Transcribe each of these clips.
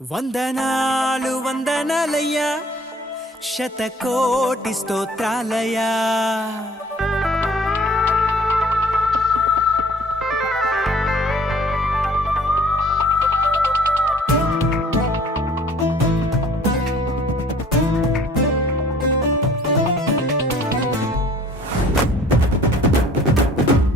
వందనాలు వందనాలయ్యా, శతకోటి స్తోత్రాలయ్యా.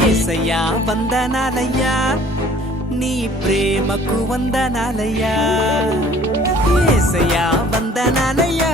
యేసయ్యా వందనాలయ్యా, నీ ప్రేమకు వందనాలయ్యా. యేసయ్యా వందనాలయ్యా,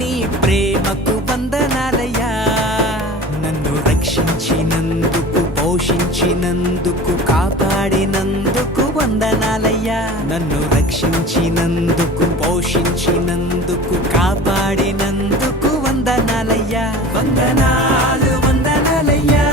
నీ ప్రేమకు వందనాలయ్యా. నన్ను రక్షించినందుకు, పోషించినందుకు, కాపాడినందుకు వందనాలయ్యా. నన్ను రక్షించినందుకు, పోషించినందుకు, కాపాడినందుకు వందనాలయ్యా. వందనాలు వందనాలయ్యా,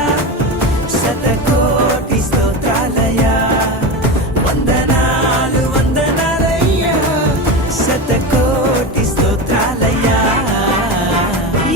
శతకోటి స్తోత్రాలయ్యా. వందనాలు వందనాలయ్యా, శతకోటి స్తోత్రాలయ్యా.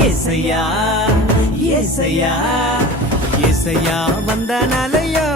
యేసయ్యా యేసయ్యా యేసయ్యా వందనాలయ్యా,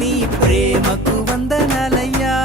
నీ ప్రేమకు వందనాలయ్యా.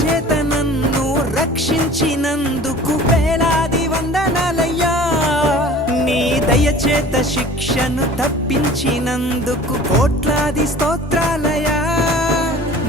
చేత నన్ను రక్షించినందుకు వేలాది వందనాలయ్యా. నీ దయచేత శిక్షను తప్పించినందుకు కోట్లాది స్తోత్రాలయ్యా.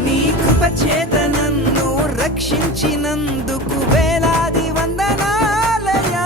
నీ కృప చేత నన్ను రక్షించినందుకు వేలాది వందనాలయ్యా.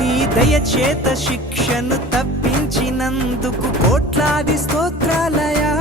నీ దయచేత శిక్షను తప్పించినందుకు కోట్లాది స్తోత్రాలయ్యా.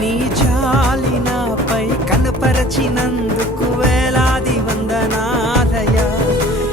నీ జాలి నాపై కనపరచినందుకు వేలాది వందనాలయ్యా.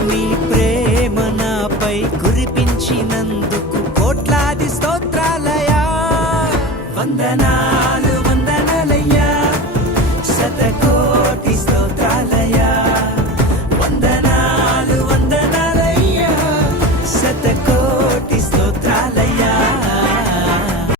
నీ ప్రేమ నాపై కురిపించినందుకు కోట్లాది స్తోత్రాలయ్యా. వందనాలు వందనాలయ్యా, శతకో